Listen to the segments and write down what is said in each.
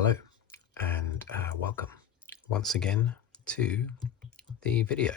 Hello and welcome once again to the video.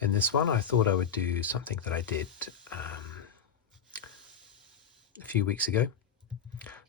In this one I thought I would do something that I did a few weeks ago,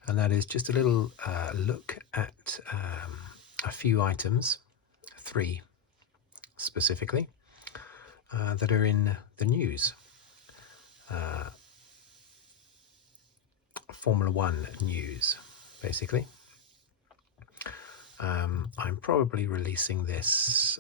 and that is just a little look at a few items, 3 specifically, that are in the news. Formula One news, basically. I'm probably releasing this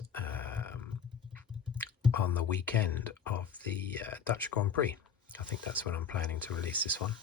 on the weekend of the Dutch Grand Prix. I think that's when I'm planning to release this one.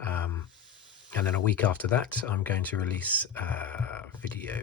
And then a week after that, I'm going to release a video,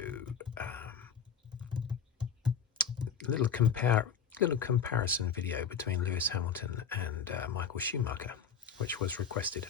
little comparison video between Lewis Hamilton and Michael Schumacher, which was requested.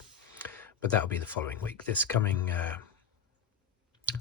But that'll be the following week. This coming,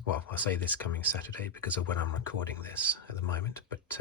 well, I say this coming Saturday because of when I'm recording this at the moment. But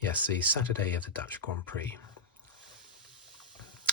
yes, the Saturday of the Dutch Grand Prix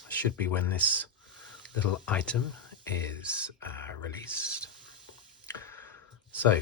should be when this little item is released. So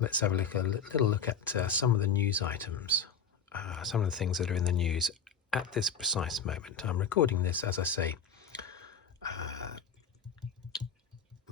let's have a little look at some of the news items, some of the things that are in the news at this precise moment. I'm recording this, as I say,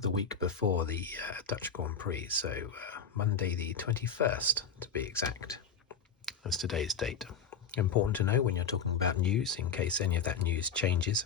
the week before the Dutch Grand Prix, so Monday the 21st to be exact, as today's date. Important to know when you're talking about news, in case any of that news changes.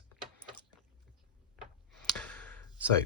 So,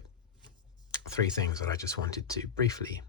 3 things that I just wanted to briefly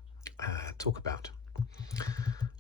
talk about.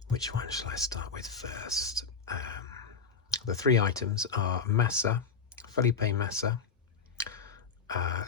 Which one shall I start with first? The 3 items are Massa, Felipe Massa,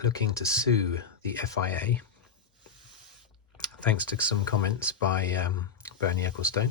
looking to sue the FIA, thanks to some comments by Bernie Ecclestone.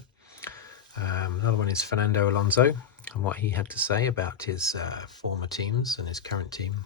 Another one is Fernando Alonso and what he had to say about his former teams and his current team.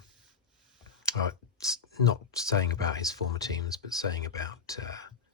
Not saying about his former teams, but saying about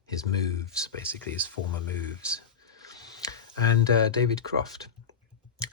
his moves, basically his former moves. And David Croft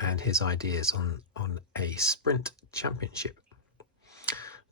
and his ideas on a sprint championship.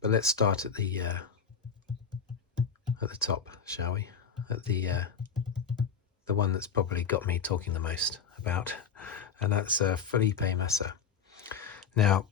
But let's start at the top, shall we? At the one that's probably got me talking the most about, and that's Felipe Massa. Now,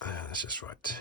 that's just right.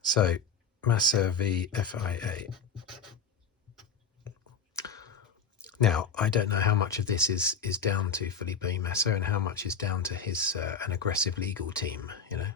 So, Massa v FIA. Now, I don't know how much of this is down to Felipe Massa and how much is down to his an aggressive legal team. You know,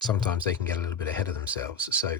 sometimes they can get a little bit ahead of themselves. So,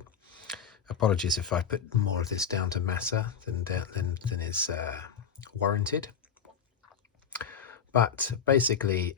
apologies if I put more of this down to Massa than is warranted. But basically,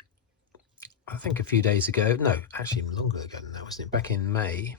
I think a few days ago, no, actually longer ago than that, wasn't it? Back in May,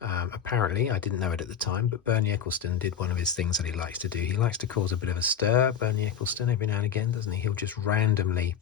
apparently, I didn't know it at the time, but Bernie Ecclestone did one of his things that he likes to do. He likes to cause a bit of a stir, Bernie Ecclestone, every now and again, doesn't he? He'll just randomly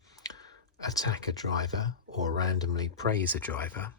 attack a driver, or randomly praise a driver,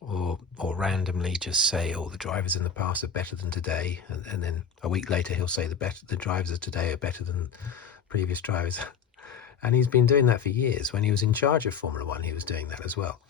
or randomly just say, oh, the drivers in the past are better than today, and then a week later he'll say the drivers of today are better than previous drivers. And he's been doing that for years. When he was in charge of Formula One, he was doing that as well.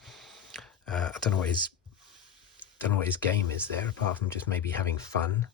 I don't know what his game is there, apart from just maybe having fun.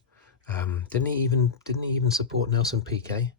Didn't he even support Nelson Piquet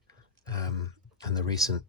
and the recent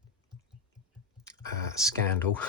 scandal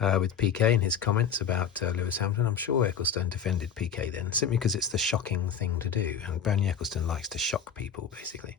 with Piquet and his comments about Lewis Hamilton? I'm sure Ecclestone defended Piquet then, simply because it's the shocking thing to do, and Bernie Ecclestone likes to shock people, basically.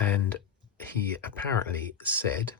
And he apparently said,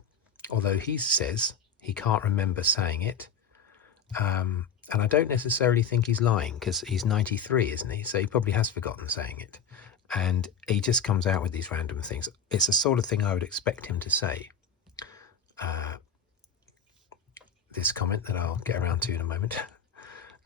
although he says he can't remember saying it, and I don't necessarily think he's lying, because he's 93, isn't he? So he probably has forgotten saying it. And he just comes out with these random things. It's the sort of thing I would expect him to say. This comment that I'll get around to in a moment.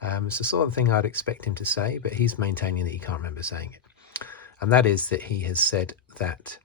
It's the sort of thing I'd expect him to say, but he's maintaining that he can't remember saying it. And that is that he has said that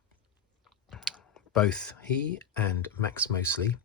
both he and Max Mosley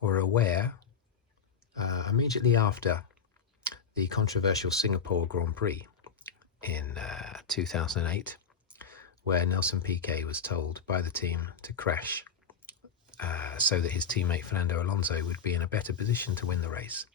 were aware immediately after the controversial Singapore Grand Prix in 2008, where Nelson Piquet was told by the team to crash so that his teammate Fernando Alonso would be in a better position to win the race.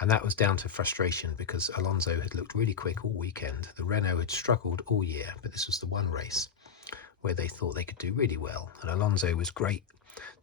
And that was down to frustration because Alonso had looked really quick all weekend. The Renault had struggled all year, but this was the one race where they thought they could do really well. And Alonso was great,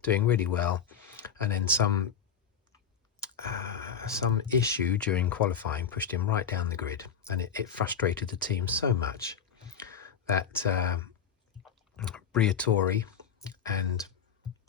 doing really well. And then some issue during qualifying pushed him right down the grid. And it frustrated the team so much that Briatore and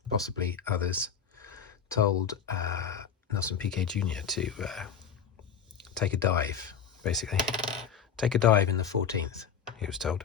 possibly others told Nelson Piquet Jr. to take a dive, basically. Take a dive in the 14th, he was told.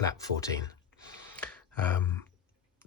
Lap 14.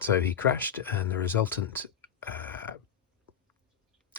So he crashed, and the resultant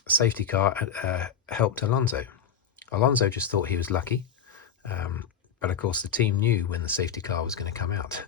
safety car helped Alonso. Alonso just thought he was lucky, but of course the team knew when the safety car was going to come out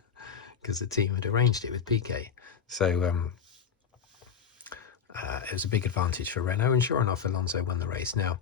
because the team had arranged it with Piquet. So it was a big advantage for Renault, and sure enough, Alonso won the race. Now,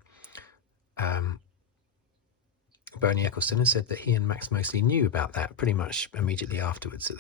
Bernie Ecclestone said that he and Max Mosley knew about that pretty much immediately afterwards,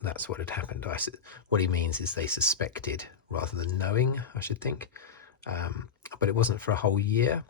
that's what had happened. What he means is they suspected rather than knowing, I should think. But it wasn't for a whole year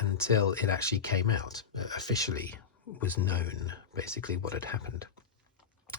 until it actually came out. Officially was known, basically, what had happened.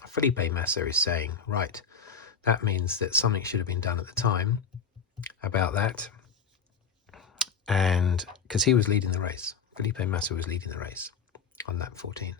Felipe Massa is saying, right, that means that something should have been done at the time about that. And because he was leading the race. Felipe Massa was leading the race on lap 14.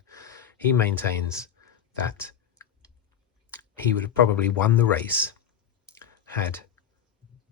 He maintains that he would have probably won the race had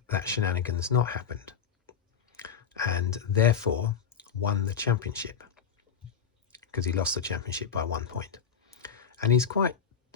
that shenanigans not happened, and therefore won the championship because he lost the championship by 1 point. And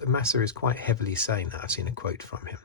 Massa is quite heavily saying that. I've seen a quote from him.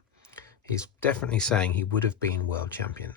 He's definitely saying he would have been world champion.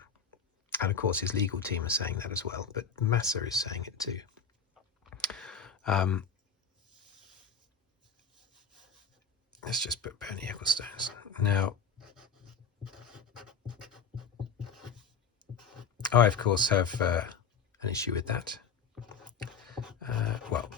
And of course his legal team are saying that as well, but Massa is saying it too. Let's just put Bernie Ecclestone. Now, I of course have an issue with that. Well,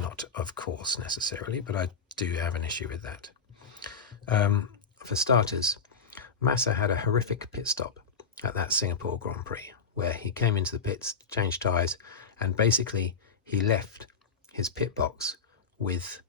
not of course necessarily, but I do have an issue with that. For starters, Massa had a horrific pit stop at that Singapore Grand Prix, where he came into the pits, changed tyres, and basically he left his pit box with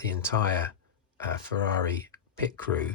the entire Ferrari pit crew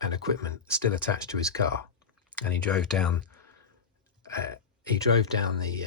and equipment still attached to his car, and he drove down the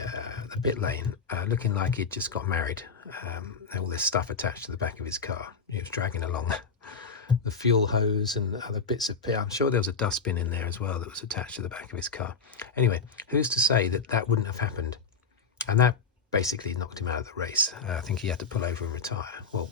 pit lane looking like he'd just got married. All this stuff attached to the back of his car. He was dragging along the fuel hose and other bits of pit. I'm sure there was a dustbin in there as well that was attached to the back of his car. Anyway, who's to say that that wouldn't have happened? And that basically knocked him out of the race. I think he had to pull over and retire. Well,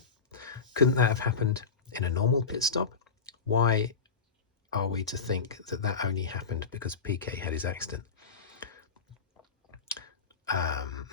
couldn't that have happened in a normal pit stop? Why are we to think that that only happened because Piquet had his accident?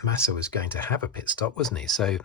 Massa was going to have a pit stop, wasn't he? So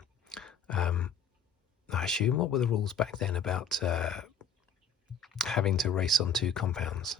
I assume, what were the rules back then about having to race on two compounds?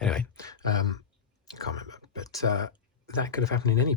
Anyway, I can't remember, but that could have happened in any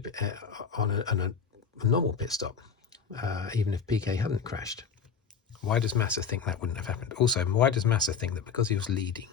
on a normal pit stop, even if Piquet hadn't crashed. Why does Massa think that wouldn't have happened? Also, why does Massa think that because he was leading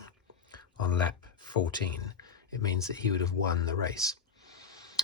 on lap 14, it means that he would have won the race?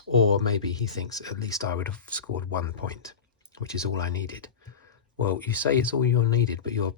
Or maybe he thinks, at least I would have scored 1 point, which is all I needed. Well, you say it's all you're needed, but you're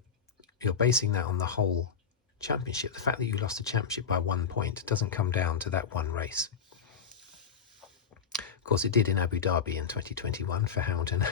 basing that on the whole championship. The fact that you lost the championship by 1 point doesn't come down to that one race. Of course, it did in Abu Dhabi in 2021 for Hamilton,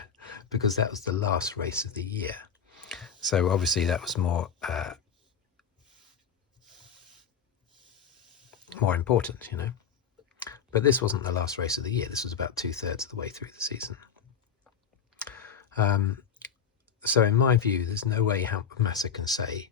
because that was the last race of the year. So obviously that was more important, you know. But this wasn't the last race of the year. This was about 2/3 of the way through the season. So in my view, there's no way Massa can say,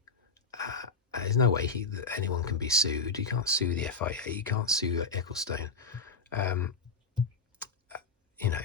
there's no way that anyone can be sued. You can't sue the FIA. You can't sue Ecclestone. You know,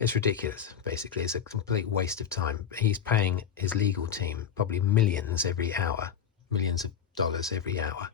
it's ridiculous, basically. It's a complete waste of time. He's paying his legal team probably millions every hour, millions of dollars every hour,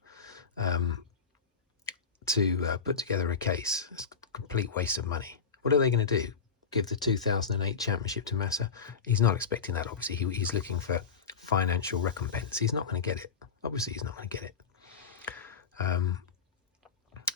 to put together a case. It's a complete waste of money. What are they going to do? Give the 2008 championship to Massa? He's not expecting that, obviously. He's looking for financial recompense. He's not going to get it. Obviously, he's not going to get it.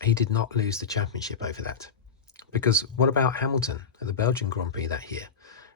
He did not lose the championship over that. Because what about Hamilton at the Belgian Grand Prix that year?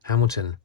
Hamilton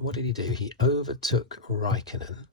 what did he do? He overtook Raikkonen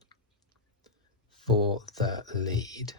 for the lead.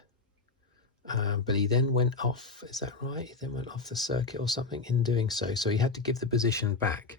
But he then went off, is that right? He then went off the circuit or something in doing so. So he had to give the position back.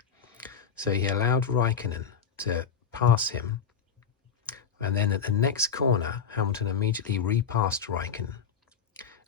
So he allowed Raikkonen to pass him. And then at the next corner, Hamilton immediately repassed Raikkonen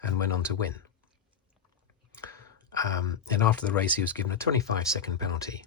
and went on to win. And after the race, he was given a 25-second penalty,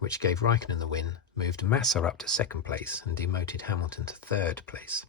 which gave Raikkonen the win, moved Massa up to second place and demoted Hamilton to third place.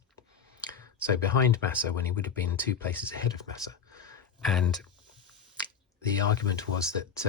So behind Massa, when he would have been 2 places ahead of Massa. And the argument was that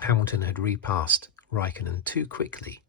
Hamilton had repassed Raikkonen too quickly.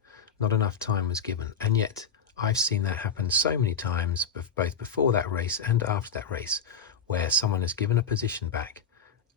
Not enough time was given. And yet I've seen that happen so many times, both before that race and after that race, where someone has given a position back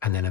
and then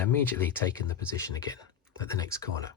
immediately taken the position again at the next corner.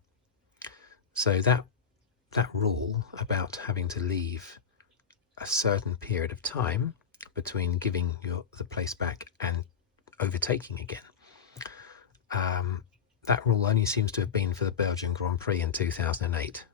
So that rule about having to leave a certain period of time between giving the place back and overtaking again, that rule only seems to have been for the Belgian Grand Prix in 2008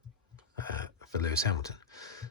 for Lewis Hamilton.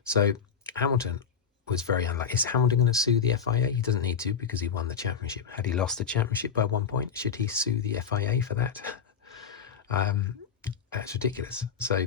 So Hamilton was very unlucky. Is Hamilton going to sue the FIA? He doesn't need to, because he won the championship. Had he lost the championship by 1 point, should he sue the FIA for that? That's ridiculous. So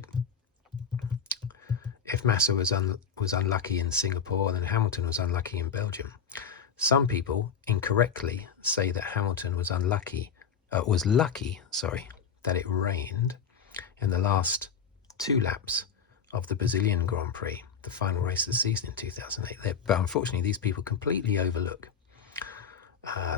if Massa was unlucky in Singapore, then Hamilton was unlucky in Belgium. Some people incorrectly say that Hamilton was lucky that it rained in the last 2 laps of the Brazilian Grand Prix, the final race of the season in 2008. But unfortunately, these people completely overlook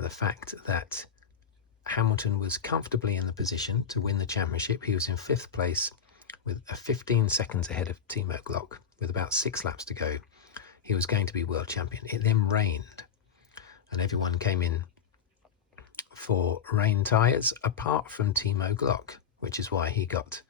the fact that Hamilton was comfortably in the position to win the championship. He was in 5th place with 15 seconds ahead of Timo Glock, with about 6 laps to go. He was going to be world champion. It then rained, and everyone came in for rain tyres, apart from Timo Glock, which is why he got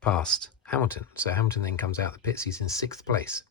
past Hamilton. So Hamilton then comes out the pits. He's in 6th place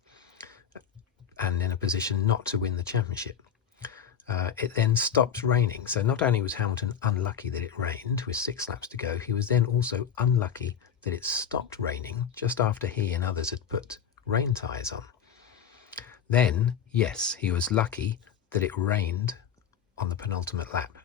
and in a position not to win the championship. It then stops raining. So not only was Hamilton unlucky that it rained with 6 laps to go, he was then also unlucky that it stopped raining just after he and others had put rain tyres on. Then, yes, he was lucky that it rained on the penultimate lap,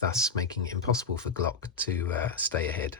thus making it impossible for Glock to stay ahead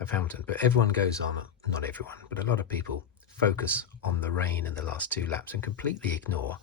of Hamilton. But everyone goes on, not everyone, but a lot of people focus on the rain in the last 2 laps and completely ignore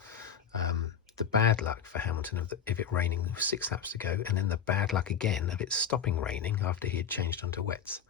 the bad luck for Hamilton of it raining with 6 laps to go, and then the bad luck again of it stopping raining after he had changed onto wets.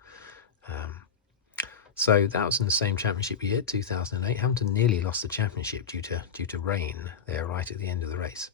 So that was in the same championship year, 2008. Hamilton nearly lost the championship due to rain there right at the end of the race.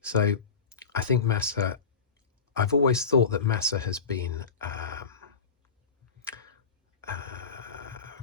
So I think Massa, I've always thought that Massa has been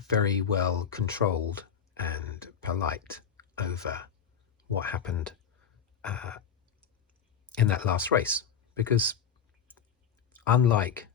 very well controlled and polite over what happened in that last race, because unlike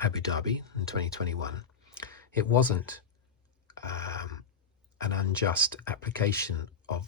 Abu Dhabi in 2021, it wasn't an unjust application of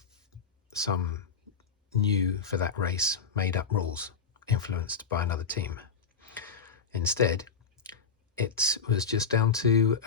some new for that race made up rules influenced by another team. Instead, it was just down to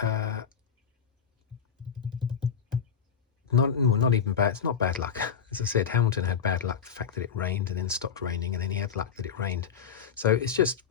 not even bad. It's not bad luck. As I said, Hamilton had bad luck, the fact that it rained and then stopped raining, and then he had luck that it rained. So it's just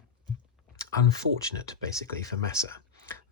unfortunate, basically, for Massa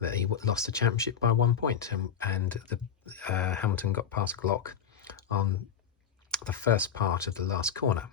that he lost the championship by 1 point, and Hamilton got past Glock on the first part of the last corner.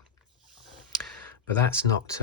But that's not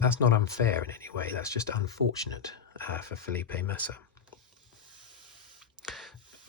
unfair in any way. That's just unfortunate for Felipe Massa.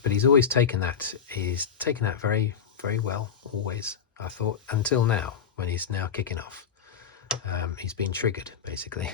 But he's always taken that. He's taken that very, very well, always, I thought, until now, when he's now kicking off. He's been triggered, basically.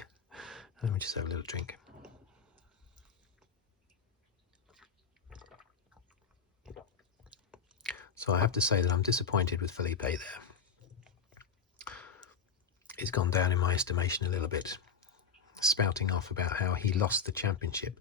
Let me just have a little drink. So I have to say that I'm disappointed with Felipe there. He's gone down in my estimation a little bit, spouting off about how he lost the championship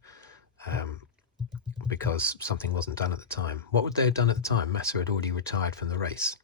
because something wasn't done at the time. What would they have done at the time? Massa had already retired from the race.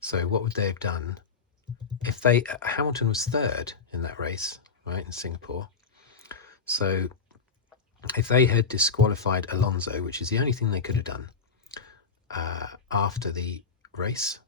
So what would they have done if they... Hamilton was third in that race, right, in Singapore. So if they had disqualified Alonso, which is the only thing they could have done after the race,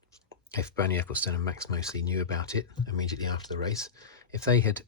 if Bernie Ecclestone and Max Mosley knew about it immediately after the race, if they had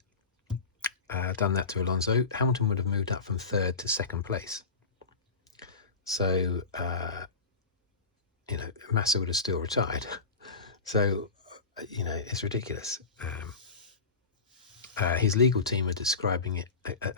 done that to Alonso, Hamilton would have moved up from third to second place. So, Massa would have still retired. So, it's ridiculous. His legal team are describing it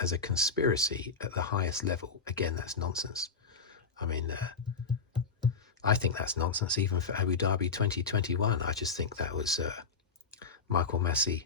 as a conspiracy at the highest level. Again, that's nonsense. I mean, I think that's nonsense even for Abu Dhabi 2021. I just think that was Michael Masi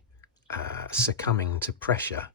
succumbing to pressure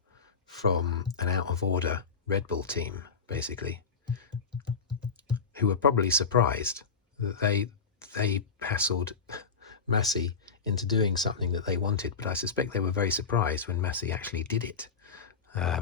from an out-of-order Red Bull team, basically, who were probably surprised that they hassled Masi into doing something that they wanted, but I suspect they were very surprised when Masi actually did it. I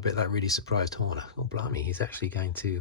bet that really surprised Horner. Oh, blimey, he's actually going to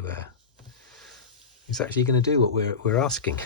do what we're asking.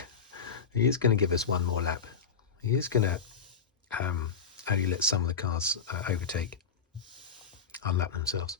He is going to give us one more lap. He is going to only let some of the cars unlap themselves.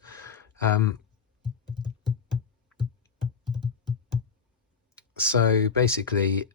So basically,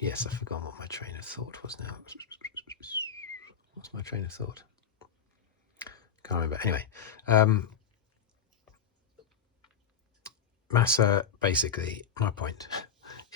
yes, I've forgotten what my train of thought was now. What's my train of thought? Can't remember. Anyway, Massa, basically, my point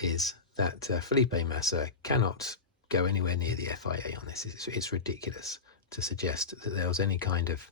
is that Felipe Massa cannot go anywhere near the FIA on this. It's ridiculous to suggest that there was any kind of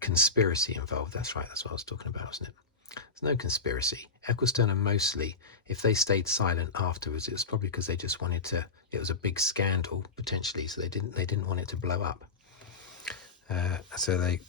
conspiracy involved. That's right, that's what I was talking about, wasn't it? There's no conspiracy. Ecclestone and Mosley, if they stayed silent afterwards, it was probably because they just wanted to. It was a big scandal potentially, so they didn't want it to blow up. So they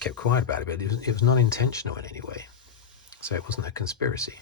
kept quiet about it, but it was not intentional in any way. So it wasn't a conspiracy.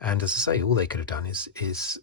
And as I say, all they could have done is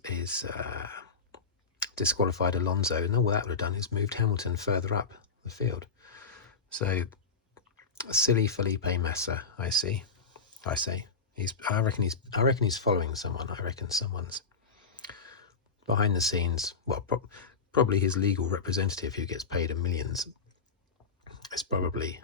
disqualified Alonso, and all that would have done is moved Hamilton further up the field. So silly Felipe Massa, I say. I reckon he's following someone. I reckon someone's behind the scenes. Well, probably his legal representative, who gets paid millions, is probably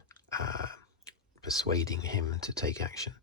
persuading him to take action.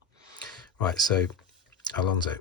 Right. So Alonso.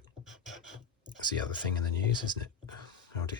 That's the other thing in the news, isn't it? Oh dear.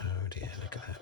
Oh dear. Look at that.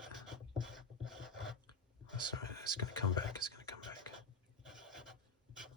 That's all right. It's going to come back. It's going to come back.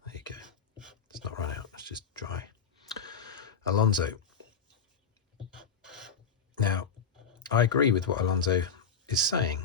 There you go. It's not run out. It's just dry. Alonso. Now, I agree with what Alonso is saying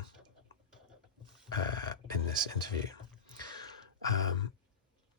in this interview.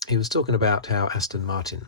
He was talking about how Aston Martin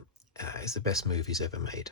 is the best move he's ever made.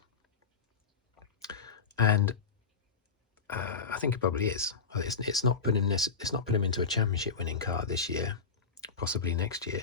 And I think it probably is. It's not put him into a championship winning car this year, possibly next year,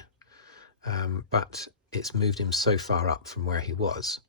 but it's moved him so far up from where he was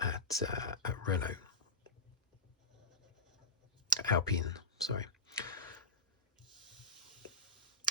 at Renault, Alpine, sorry.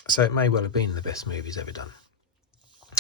So it may well have been the best move he's ever done.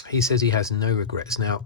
He says he has no regrets. Now,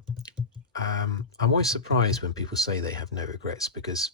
I'm always surprised when people say they have no regrets, because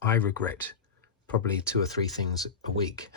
I regret probably 2 or 3 things a week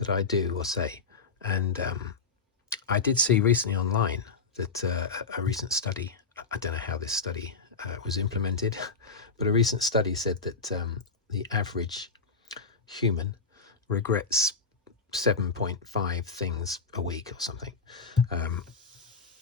that I do or say. And I did see recently online that a recent study, I don't know how this study was implemented, but a recent study said that the average human regrets 7.5 things a week or something.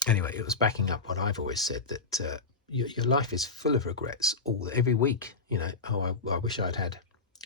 Anyway, it was backing up what I've always said, that your life is full of regrets every week. I wish I'd had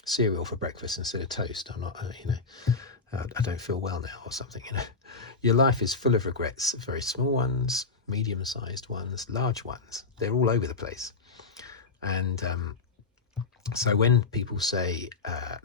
cereal for breakfast instead of toast. I'm not, I don't feel well now or something. Your life is full of regrets, very small ones, medium-sized ones, large ones. They're all over the place. And so when people say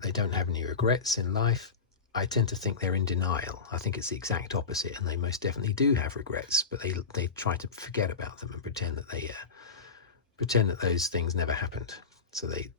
they don't have any regrets in life, I tend to think they're in denial. I think it's the exact opposite, and they most definitely do have regrets, but they try to forget about them and pretend that those things never happened. So they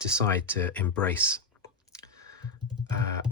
decide to embrace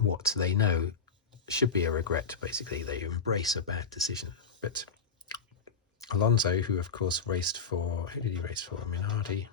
what they know should be a regret. Basically, they embrace a bad decision. But Alonso, who of course raced for, who did he race for? Minardi.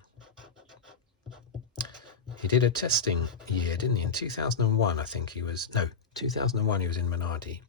He did a testing year, didn't he? In 2001, I think he was, no, 2001 he was in Minardi.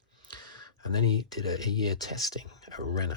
And then he did a year testing at Renault.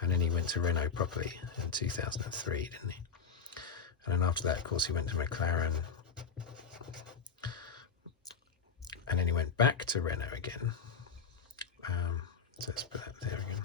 And then he went to Renault properly in 2003, didn't he? And then after that, of course, he went to McLaren. And then he went back to Renault again. So let's put that there again.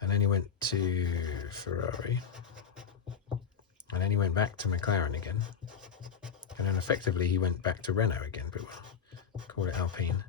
And then he went to Ferrari. And then he went back to McLaren again. And then effectively he went back to Renault again, but we'll call it Alpine.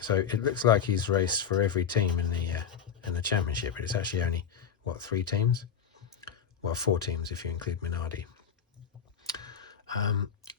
So it looks like he's raced for every team in the championship, but it's actually only, what, 3 teams? Well, 4 teams if you include Minardi.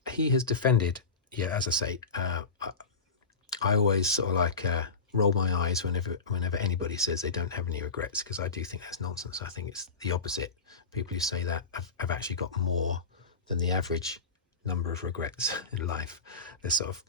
He has defended, yeah, as I say, I always sort of like roll my eyes whenever anybody says they don't have any regrets, because I do think that's nonsense. I think it's the opposite. People who say that have actually got more than the average number of regrets in life. They're sort of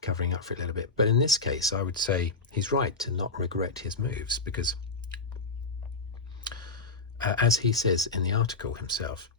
covering up for it a little bit. But in this case, I would say he's right to not regret his moves, because as he says in the article himself,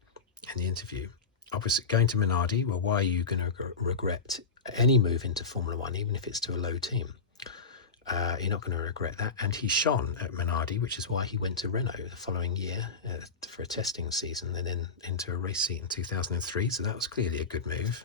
in the interview, opposite going to Minardi, well, why are you going to regret any move into Formula One, even if it's to a low team? You're not going to regret that. And he shone at Minardi, which is why he went to Renault the following year for a testing season, and then into a race seat in 2003. So that was clearly a good move.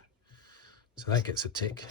So that gets a tick.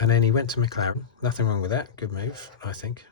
And then he went to McLaren. Nothing wrong with that. Good move, I think.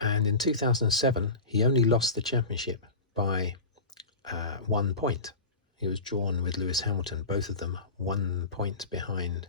And in 2007, he only lost the championship by 1 point. He was drawn with Lewis Hamilton, both of them 1 point behind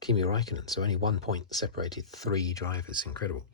Kimi Räikkönen. So only 1 point separated 3 drivers. Incredible.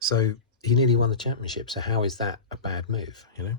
So he nearly won the championship. So how is that a bad move, you know?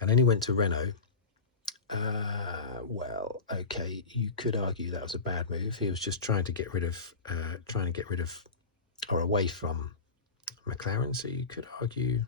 And then he went to Renault. Well, okay, you could argue that was a bad move. He was just trying to get rid of or away from McLaren. So you could argue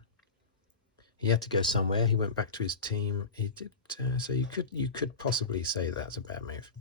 he had to go somewhere. He went back to his team. He did. So you could possibly say that's a bad move.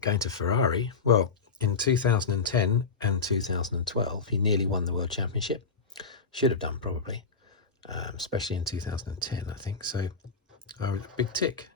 Going to Ferrari. Well, in 2010 and 2012, he nearly won the World Championship. Should have done probably, especially in 2010, I think. So, a big tick.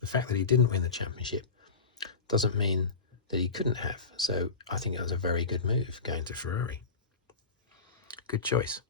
The fact that he didn't win the championship doesn't mean that he couldn't have. So I think it was a very good move going to Ferrari. Good choice.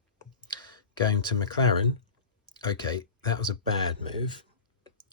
Going to McLaren, okay, that was a bad move.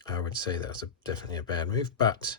I would say that was definitely a bad move, but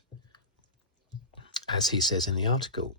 as he says in the article,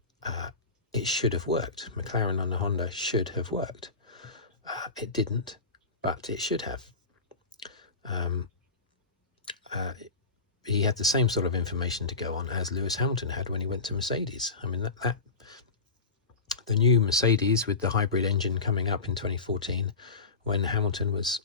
it should have worked. McLaren on the Honda should have worked. It didn't, but it should have. He had the same sort of information to go on as Lewis Hamilton had when he went to Mercedes. I mean, that the new Mercedes with the hybrid engine coming up in 2014, when Hamilton was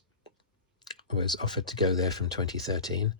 offered to go there from 2013,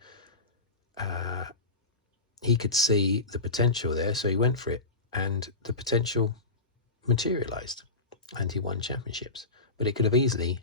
he could see the potential there, so he went for it, and the potential materialized, and he won championships. But it could have easily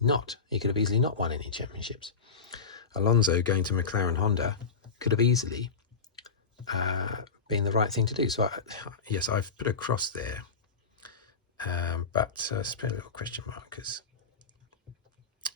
not. He could have easily not won any championships. Alonso going to McLaren Honda could have easily been the right thing to do. So yes, I've put a cross there, but let's put a little question mark, because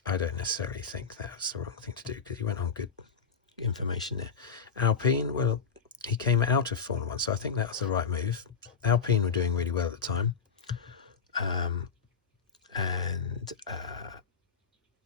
I don't necessarily think that's the wrong thing to do, because he went on good information there. Alpine, well, he came out of Formula One, so I think that was the right move. Alpine were doing really well at the time, and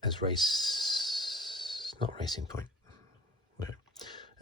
as not Racing Point, no,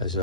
as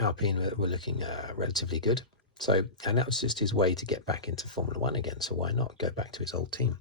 Alpine were looking relatively good. So, and that was just his way to get back into Formula One again. So why not go back to his old team?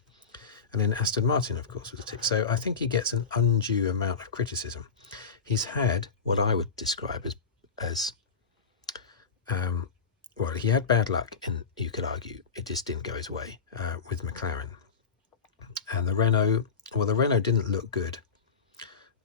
And then Aston Martin, of course, was a tick. So I think he gets an undue amount of criticism. He's had what I would describe as well, he had bad luck, and you could argue it just didn't go his way with McLaren. And the Renault didn't look good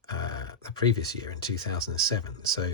the previous year in 2007. So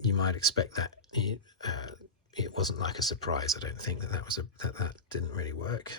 you might expect that it wasn't like a surprise. I don't think that didn't really work.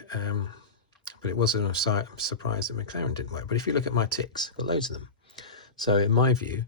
But it wasn't a surprise that McLaren didn't work. But if you look at my ticks, I've got loads of them. So in my view,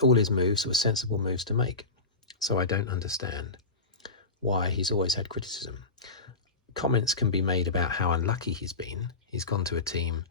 all his moves were sensible moves to make. So I don't understand why he's always had criticism. Comments can be made about how unlucky he's been. He's gone to a team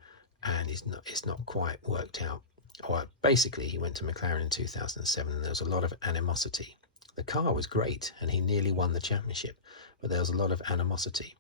and it's not quite worked out. Or basically, he went to McLaren in 2007 and there was a lot of animosity. The car was great and he nearly won the championship, but there was a lot of animosity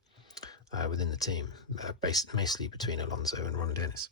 within the team, basically between Alonso and Ron Dennis.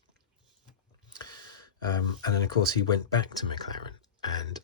And then, of course, he went back to McLaren, and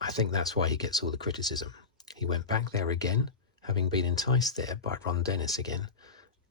I think that's why he gets all the criticism. He went back there again, having been enticed there by Ron Dennis again,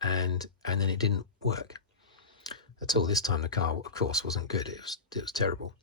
and then it didn't work at all. This time the car, of course, wasn't good. It was terrible.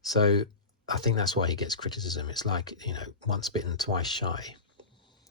So I think that's why he gets criticism. It's like, once bitten, twice shy.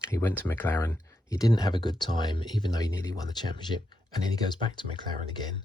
He went to McLaren. He didn't have a good time, even though he nearly won the championship. And then he goes back to McLaren again.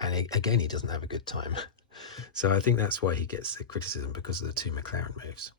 And again, he doesn't have a good time. So I think that's why he gets the criticism, because of the two McLaren moves.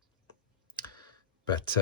But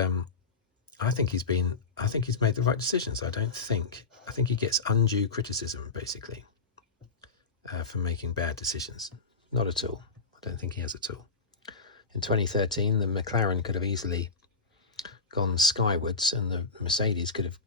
I think he's made the right decisions. I think he gets undue criticism, basically, for making bad decisions. Not at all. I don't think he has at all. In 2013, the McLaren could have easily gone skywards and the Mercedes could have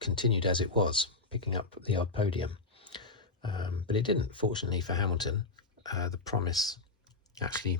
continued as it was, picking up the odd podium. But it didn't. Fortunately for Hamilton, the promise actually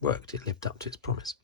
worked. It lived up to its promise.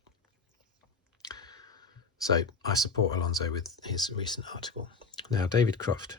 So I support Alonso with his recent article. Now, David Croft.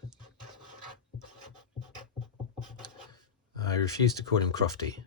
I refuse to call him Crofty,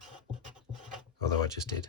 although I just did,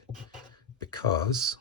because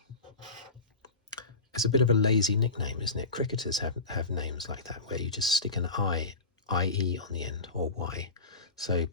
it's a bit of a lazy nickname, isn't it? Cricketers have names like that, where you just stick an IE on the end, or Y. So,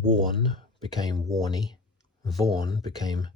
Warne became Warney, Vaughan became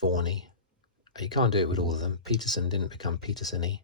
Vaughny. You can't do it with all of them. Peterson didn't become Peterson-y.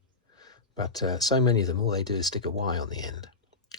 But so many of them, all they do is stick a Y on the end,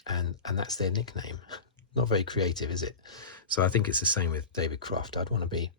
and that's their nickname. Not very creative, is it? So I think it's the same with David Croft. I'd want to be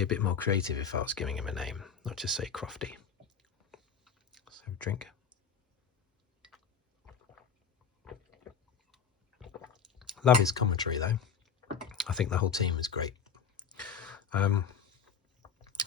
a bit more creative if I was giving him a name, not just say Crofty. Let's have a drink. Love his commentary, though. I think the whole team is great.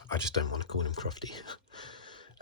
I just don't want to call him Crofty.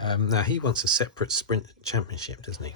Now, he wants a separate sprint championship, doesn't he?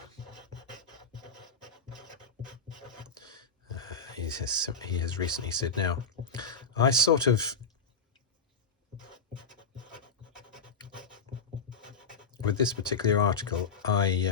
He has recently said, now, I sort of, with this particular article, I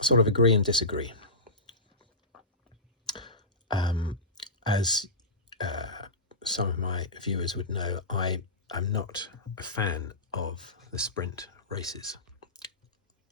sort of agree and disagree. As some of my viewers would know, I'm not a fan of the sprint races.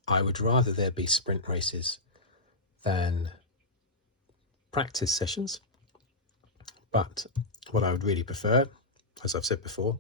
I would rather there be sprint races than practice sessions. But what I would really prefer, as I've said before,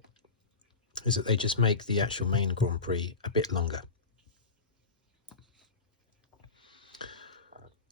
is that they just make the actual main Grand Prix a bit longer.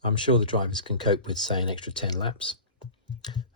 I'm sure the drivers can cope with, say, an extra 10 laps.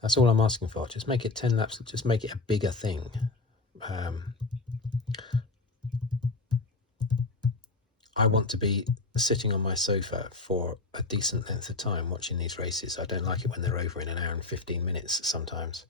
That's all I'm asking for. Just make it 10 laps, just make it a bigger thing. I want to be sitting on my sofa for a decent length of time watching these races. I don't like it when they're over in an hour and 15 minutes sometimes.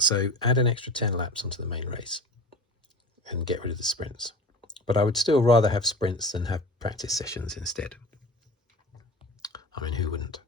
So add an extra 10 laps onto the main race and get rid of the sprints. But I would still rather have sprints than have practice sessions instead. I mean, who wouldn't?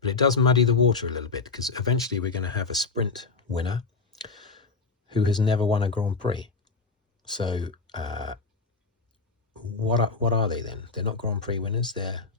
But it does muddy the water a little bit, because eventually we're going to have a sprint winner who has never won a Grand Prix. So what are they then? They're not Grand Prix winners.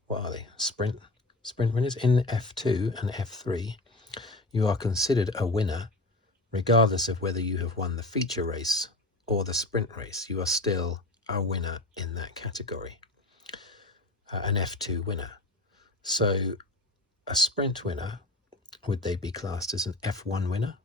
What are they? Sprint winners. In F2 and F3, you are considered a winner regardless of whether you have won the feature race or the sprint race. You are still a winner in that category, an F2 winner. So a sprint winner, would they be classed as an F1 winner?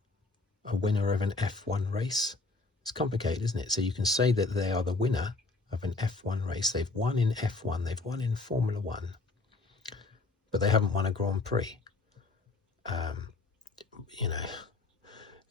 A winner of an F1 race? It's complicated, isn't it? So you can say that they are the winner of an F1 race. They've won in F1, they've won in Formula One, but they haven't won a Grand Prix. You know,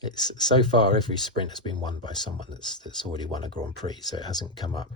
it's so far every sprint has been won by someone that's already won a Grand Prix, so it hasn't come up.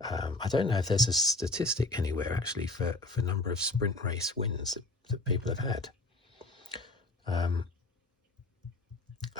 I don't know if there's a statistic anywhere actually for number of sprint race wins that people have had.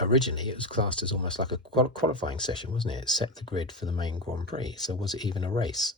Originally, it was classed as almost like a qualifying session, wasn't it? It set the grid for the main Grand Prix. So was it even a race?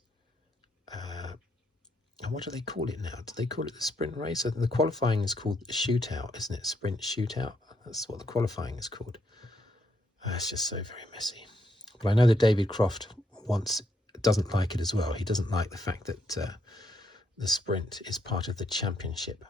And what do they call it now? Do they call it the sprint race? The qualifying is called shootout, isn't it? Sprint shootout. That's what the qualifying is called. It's just so very messy. But I know that David Croft doesn't like it as well. He doesn't like the fact that the sprint is part of the championship.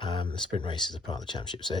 The sprint races are part of the championship, so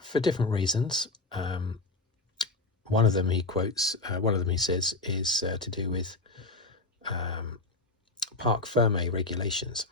for different reasons. One of them he quotes, one of them he says is to do with parc fermé regulations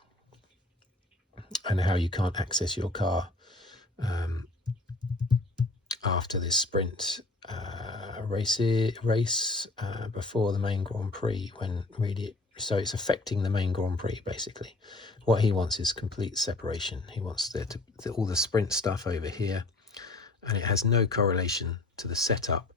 and how you can't access your car after this sprint race before the main Grand Prix, when really, so it's affecting the main Grand Prix basically. What he wants is complete separation. He wants all the sprint stuff over here, and it has no correlation to the setup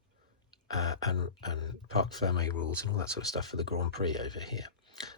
and parc fermé rules and all that sort of stuff for the Grand Prix over here.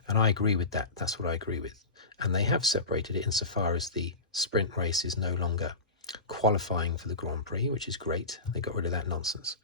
And I agree with that. That's what I agree with. And they have separated it insofar as the sprint race is no longer qualifying for the Grand Prix, which is great. They got rid of that nonsense.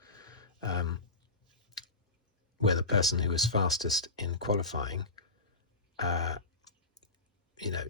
Where the person who was fastest in qualifying,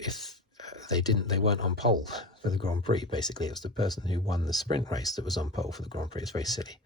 if they weren't on pole for the Grand Prix. Basically, it was the person who won the sprint race that was on pole for the Grand Prix. It's very silly.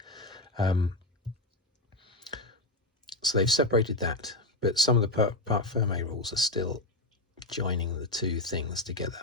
So they've separated that, but some of the parc fermé rules are still joining the two things together.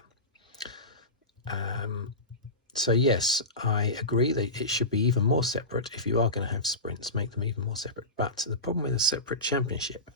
So yes, I agree that it should be even more separate. If you are going to have sprints, make them even more separate. But the problem with a separate championship,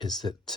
is that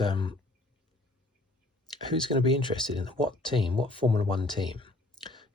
who's going to be interested in what Formula One team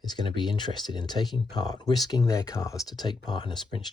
is going to be interested in taking part, risking their cars to take part in a sprint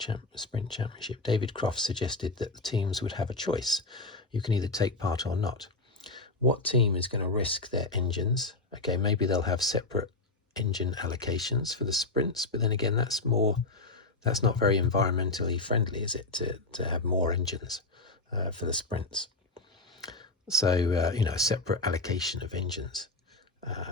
championship? David Croft suggested that the teams would have a choice. You can either take part or not. What team is going to risk their engines? Okay, maybe they'll have separate engine allocations for the sprints, but then again, that's not very environmentally friendly, is it, to have more engines for the sprints? So, a separate allocation of engines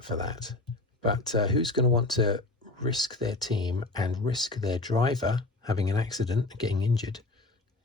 for that. But who's going to want to risk their team and risk their driver having an accident, getting injured?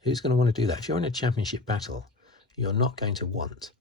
Who's going to want to do that? If you're in a championship battle, you're not going to want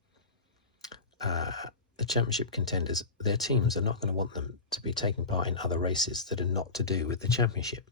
the championship contenders, their teams are not going to want them to be taking part in other races that are not to do with the championship.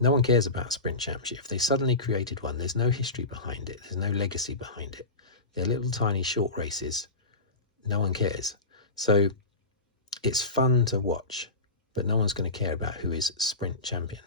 No one cares about a sprint championship. If they suddenly created one, there's no history behind it. There's no legacy behind it. They're little tiny short races. No one cares. So it's fun to watch, but no one's going to care about who is sprint champion.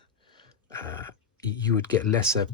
You would get lesser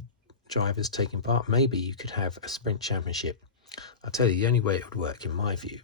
drivers taking part. Maybe you could have a sprint championship. I'll tell you, the only way it would work, in my view,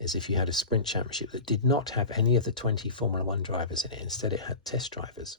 is if you had a sprint championship that did not have any of the 20 Formula One drivers in it. Instead, it had test drivers.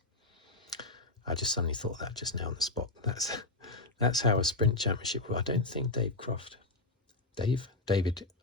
I just suddenly thought that just now on the spot. That's how a sprint championship would. I don't think David,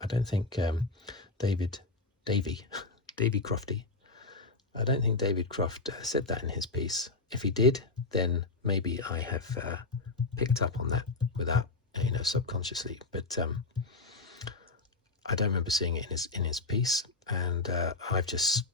I don't think Davy Crofty. I don't think David Croft said that in his piece. If he did, then maybe I have picked up on that without, subconsciously. But I don't remember seeing it in his piece, and I've just,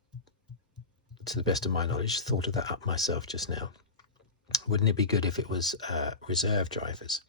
to the best of my knowledge, thought of that up myself just now. Wouldn't it be good if it was reserve drivers?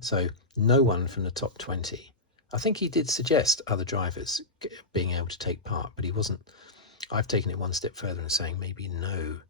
So no one from the top 20. I think he did suggest other drivers being able to take part, but he wasn't. I've taken it one step further and saying maybe no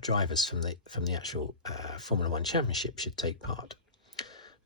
drivers from the actual Formula One Championship should take part.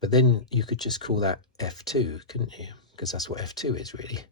But then you could just call that F2, couldn't you? Because that's what F2 is really.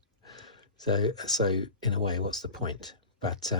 So in a way, what's the point? But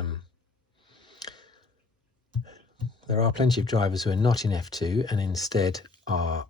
there are plenty of drivers who are not in F2 and instead are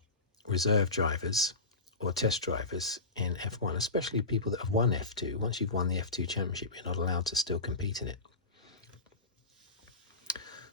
reserve drivers or test drivers in F1, especially people that have won F2. Once you've won the F2 championship, you're not allowed to still compete in it.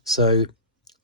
So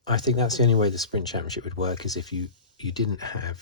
I think that's the only way the sprint championship would work, is if you didn't have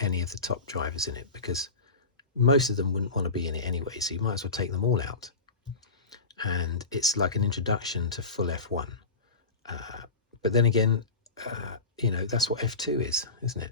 any of the top drivers in it, because most of them wouldn't want to be in it anyway, so you might as well take them all out. And it's like an introduction to full F1. But then again, that's what F2 is, isn't it?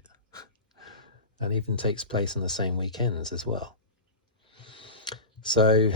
And even takes place on the same weekends as well. So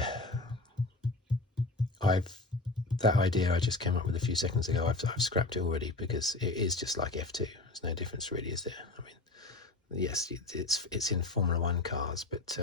that idea I just came up with a few seconds ago, I've scrapped it already, because it is just like F2. There's no difference really, is there? I mean, yes, it's in Formula One cars, but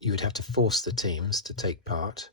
you would have to force the teams to take part,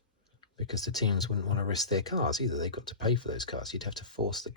because the teams wouldn't want to risk their cars either. They've got to pay for those cars. You'd have to force the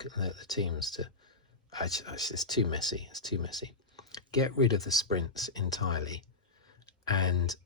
teams to. It's too messy. It's too messy. Get rid of the sprints entirely, and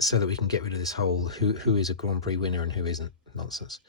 so that we can get rid of this whole who is a Grand Prix winner and who isn't nonsense.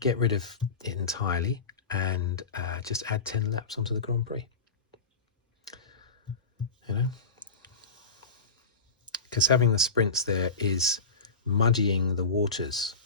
Get rid of it entirely, and just add 10 laps onto the Grand Prix. Because having the sprints there is muddying the waters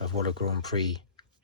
of what a Grand Prix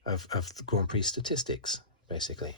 of the Grand Prix statistics, basically.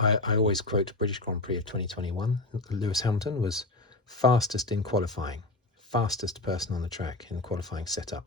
I always quote British Grand Prix of 2021. Lewis Hamilton was fastest in qualifying, fastest person on the track in qualifying setup.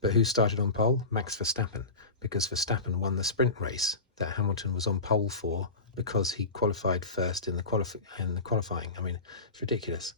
But who started on pole? Max Verstappen, because Verstappen won the sprint race that Hamilton was on pole for, because he qualified first in the qualifying. I mean, it's ridiculous.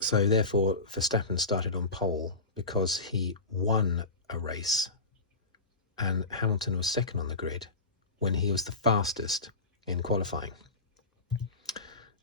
So therefore, Verstappen started on pole because he won a race, and Hamilton was second on the grid when he was the fastest in qualifying.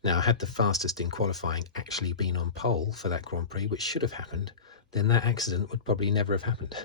Now, had the fastest in qualifying actually been on pole for that Grand Prix, which should have happened, then that accident would probably never have happened.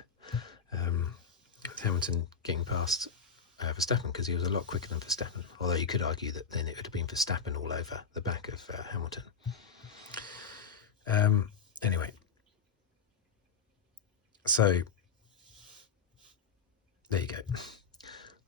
Hamilton getting past Verstappen, because he was a lot quicker than Verstappen. Although you could argue that then it would have been Verstappen all over the back of Hamilton. Anyway, so there you go.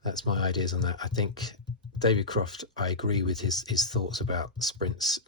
That's my ideas on that. I think David Croft, I agree with his thoughts about sprints,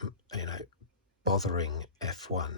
bothering F1,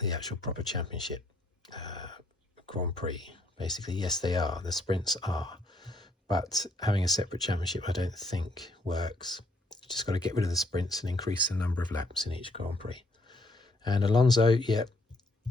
the actual proper championship, Grand Prix. Basically, yes, they are. The sprints are. But having a separate championship, I don't think works. You just got to get rid of the sprints and increase the number of laps in each Grand Prix. And Alonso, yeah,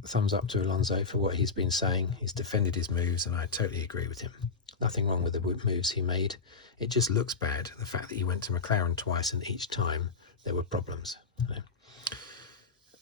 thumbs up to Alonso for what he's been saying. He's defended his moves, and I totally agree with him. Nothing wrong with the moves he made. It just looks bad, the fact that he went to McLaren twice and each time there were problems.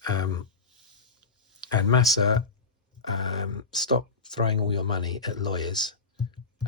And Massa, stop throwing all your money at lawyers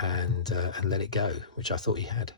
and let it go, which I thought he had.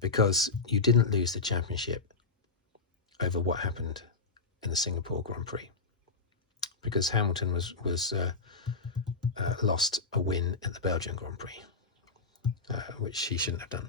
Because you didn't lose the championship over what happened in the Singapore Grand Prix. Because Hamilton was lost a win at the Belgian Grand Prix, which he shouldn't have done.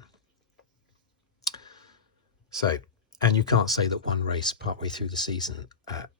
So, and you can't say that one race partway through the season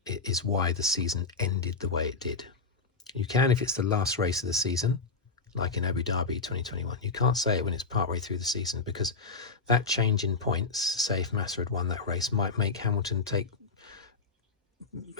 is why the season ended the way it did. You can if it's the last race of the season, like in Abu Dhabi 2021. You can't say it when it's partway through the season, because that change in points, say if Massa had won that race, might make Hamilton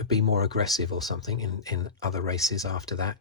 be more aggressive or something in other races after that.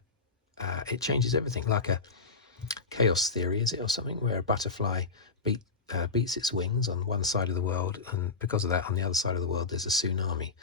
It changes everything, like a chaos theory, is it, or something, where a butterfly beats its wings on one side of the world, and because of that, on the other side of the world, there's a tsunami.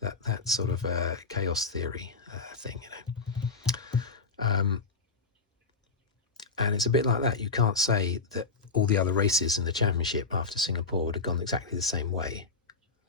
That sort of chaos theory thing, and it's a bit like that. You can't say that all the other races in the championship after Singapore would have gone exactly the same way.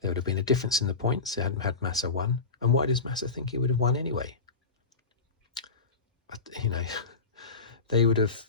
There would have been a difference in the points. They hadn't had Massa won, and why does Massa think he would have won anyway? They would have.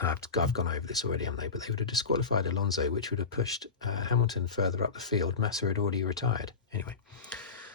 I've gone over this already, haven't they? But they would have disqualified Alonso, which would have pushed Hamilton further up the field. Massa had already retired. Anyway,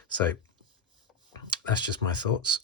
so that's just my thoughts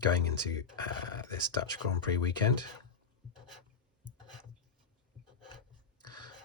going into this Dutch Grand Prix weekend.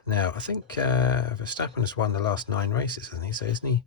Now, I think Verstappen has won the last 9 races, hasn't he? So isn't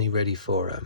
he ready for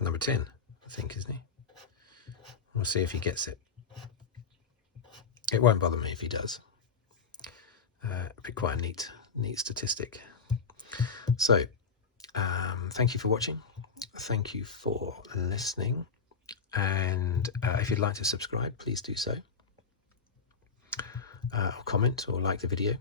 number 10? I think, isn't he? We'll see if he gets it. It won't bother me if he does. It'd be quite a neat statistic. So thank you for watching. Thank you for listening. And if you'd like to subscribe, please do so. Or comment or like the video.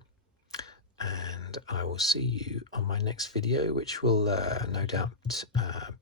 And I will see you on my next video, which will no doubt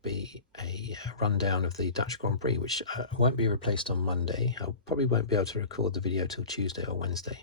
be a rundown of the Dutch Grand Prix, which won't be replaced on Monday. I probably won't be able to record the video till Tuesday or Wednesday,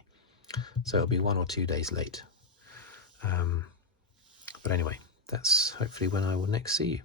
so it'll be 1 or 2 days late. But anyway, that's hopefully when I will next see you.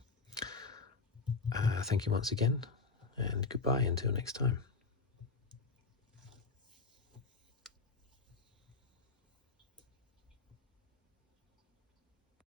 Thank you once again, and goodbye until next time.